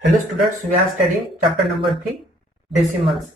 Hello students, we are studying chapter number 3, decimals.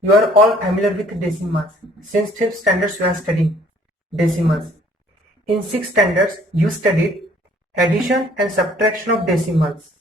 You are all familiar with decimals. Since 5th standards we are studying decimals. In 6th standards you studied addition and subtraction of decimals.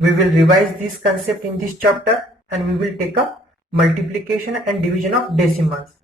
We will revise this concept in this chapter and we will take up multiplication and division of decimals.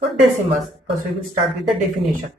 So decimals, first we will start with the definition.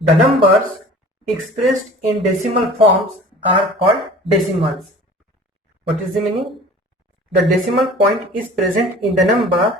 The numbers expressed in decimal forms are called decimals. What is the meaning? The decimal point is present in the number,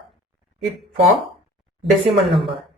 it forms decimal number.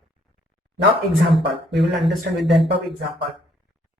Now example, we will understand with the help of example.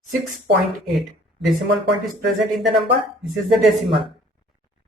6.8, decimal point is present in the number, this is the decimal.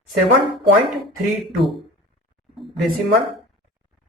7.32, decimal.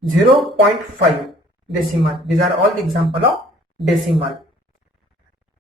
0.5, decimal. These are all the example of decimal.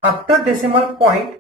After decimal point,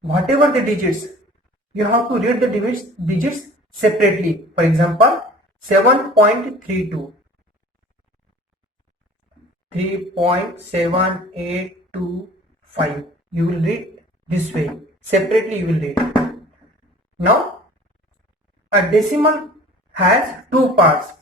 whatever the digits, you have to read the digits separately. For example, 7.32, 3.7825. You will read this way. Separately you will read. Now, a decimal has two parts.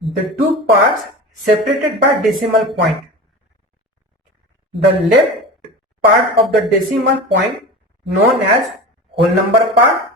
The two parts separated by decimal point. The left part of the decimal point known as whole number part,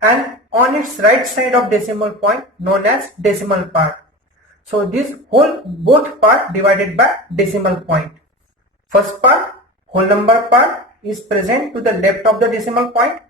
and on its right side of decimal point known as decimal part. So this both part divided by decimal point. First part, whole number part, is present to the left of the decimal point,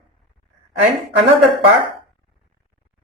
and another part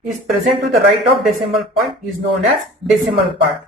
is present to the right of decimal point is known as decimal part.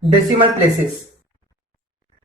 Decimal places.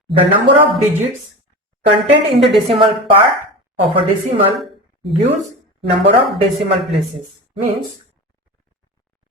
The number of digits contained in the decimal part of a decimal gives number of decimal places. Means,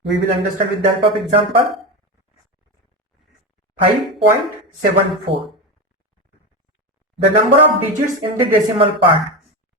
we will understand with the help of example. 5.74. The number of digits in the decimal part.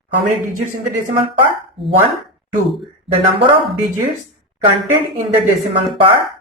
How many digits in the decimal part? 1, 2. The number of digits contained in the decimal part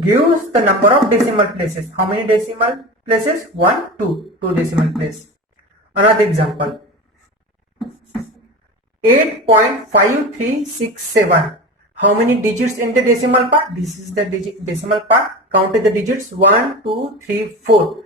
gives the number of decimal places. How many decimal places? 1, 2. 2 decimal places. Another example. 8.5367. How many digits in the decimal part? This is the decimal part. Count the digits. 1, 2, 3, 4.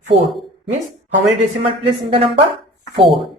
4 means how many decimal places in the number? 4.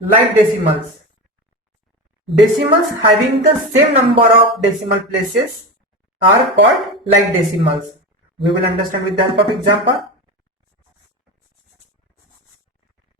Like decimals. Decimals having the same number of decimal places are called like decimals. We will understand with the help of example.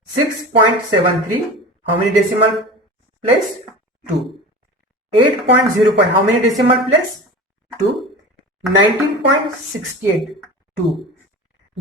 6.73. How many decimal place? 2. 8.05. How many decimal place? 2. 19.68. 2.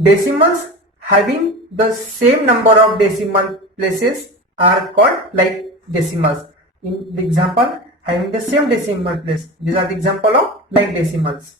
Decimals having the same number of decimal places are called like decimals. In the example, having the same decimal place. These are the example of like decimals.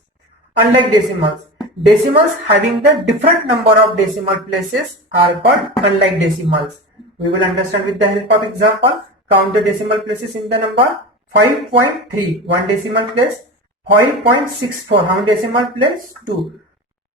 Unlike decimals. Decimals having the different number of decimal places are called unlike decimals. We will understand with the help of example. Count the decimal places in the number. 5.3, 1 decimal place. 5.64, how many decimal place? 2.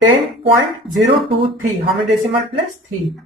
10.023, how many decimal place? 3.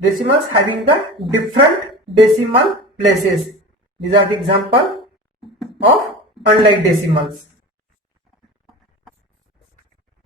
Decimals having the different decimal places. These are the example of unlike decimals.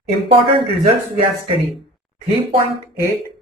Important results we are studying. 3.8,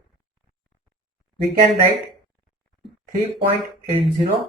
we can write 3.80.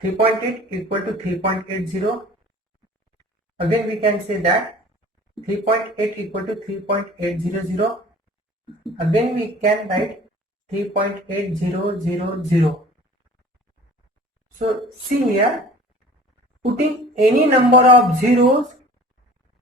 3.8 equal to 3.80. Again we can say that 3.8 equal to 3.800. Again we can write 3.8000. So see here, putting any number of zeros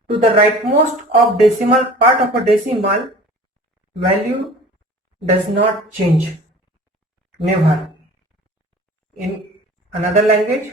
to the rightmost of decimal part of a decimal, value does not change. Never. In another language,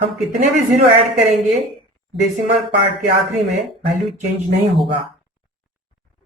हम कितने भी zero add करेंगे decimal part के आखिरी में, value change नहीं होगा.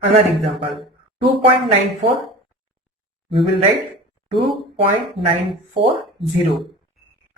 Another example, 2.94, we will write 2.940.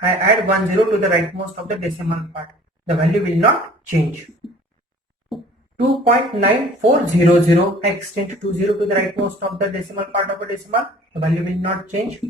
I add 1 zero to the rightmost of the decimal part. The value will not change. 2.9400. I extend 20 to the rightmost of the decimal part of a decimal. The value will not change.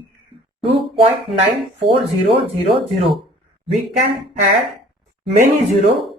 2.94000. We can add many zero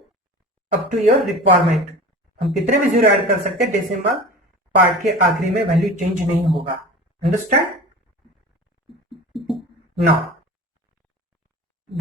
up to your requirement. हम कितने भी zero add कर सकते हैं, decimal part के आखिरी में value change नहीं होगा. Understand? Now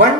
one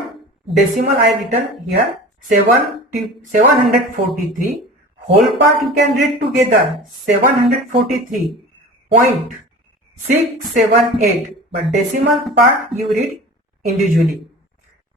decimal I written here, 743. Whole part you can read together, 743.678, but decimal part you read individually.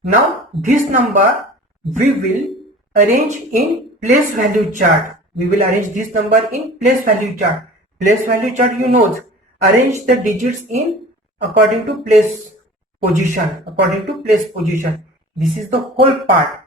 Now this number we will arrange in place value chart. We will arrange this number in place value chart. Place value chart, you know, arrange the digits in according to place position, according to place position. This is the whole part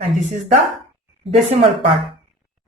and this is the decimal part.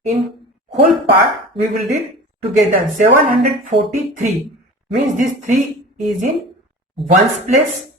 In whole part we will read together 743, means this 3 is in ones place,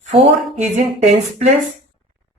4 is in tens place,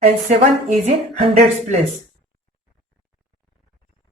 and 7 is in hundreds place.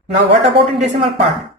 Now what about in decimal part?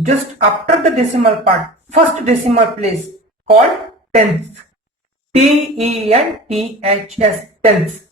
Just after the decimal part, first decimal place called tenth, TENTHS, tenths.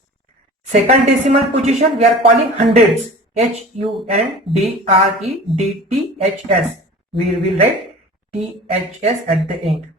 Second decimal position we are calling hundreds, HUNDREDTHS. We will write THS at the end.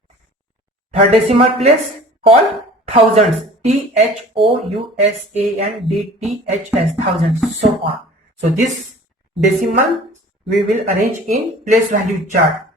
Third decimal place called thousands, THOUSANDTHS, thousands, so on. So this decimal we will arrange in place value chart.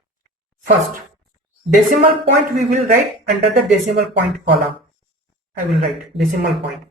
First, decimal point we will write under the decimal point column. I will write decimal point.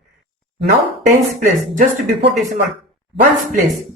Now tens place, just before decimal, ones place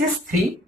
is 3,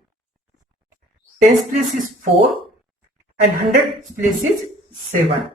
tens place is 4, and hundreds place is 7.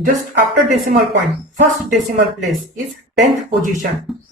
Just after decimal point, first decimal place is 10th position.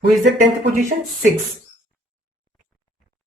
Who is the 10th position? 6.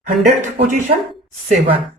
100th position 7,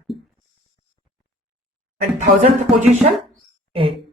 and 1000th position 8.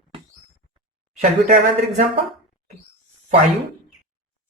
Shall we try another example? 5,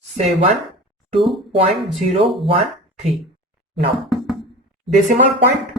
7, 2.013. Now decimal point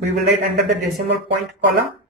we will write under the decimal point column.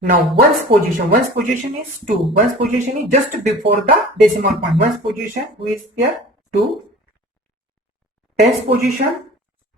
Now ones position is 2. Ones position is just before the decimal point. Ones position, who is here? 2. Tens position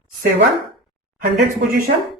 7. Hundreds position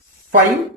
5.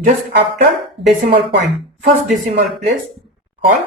Just after decimal point, first decimal place called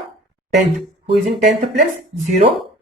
10th. Who is in 10th place? 0.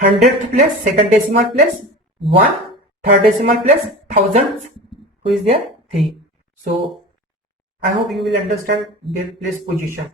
100th place, second decimal place 1. Third decimal place thousands. Who is there? 3. So I hope you will understand their place position.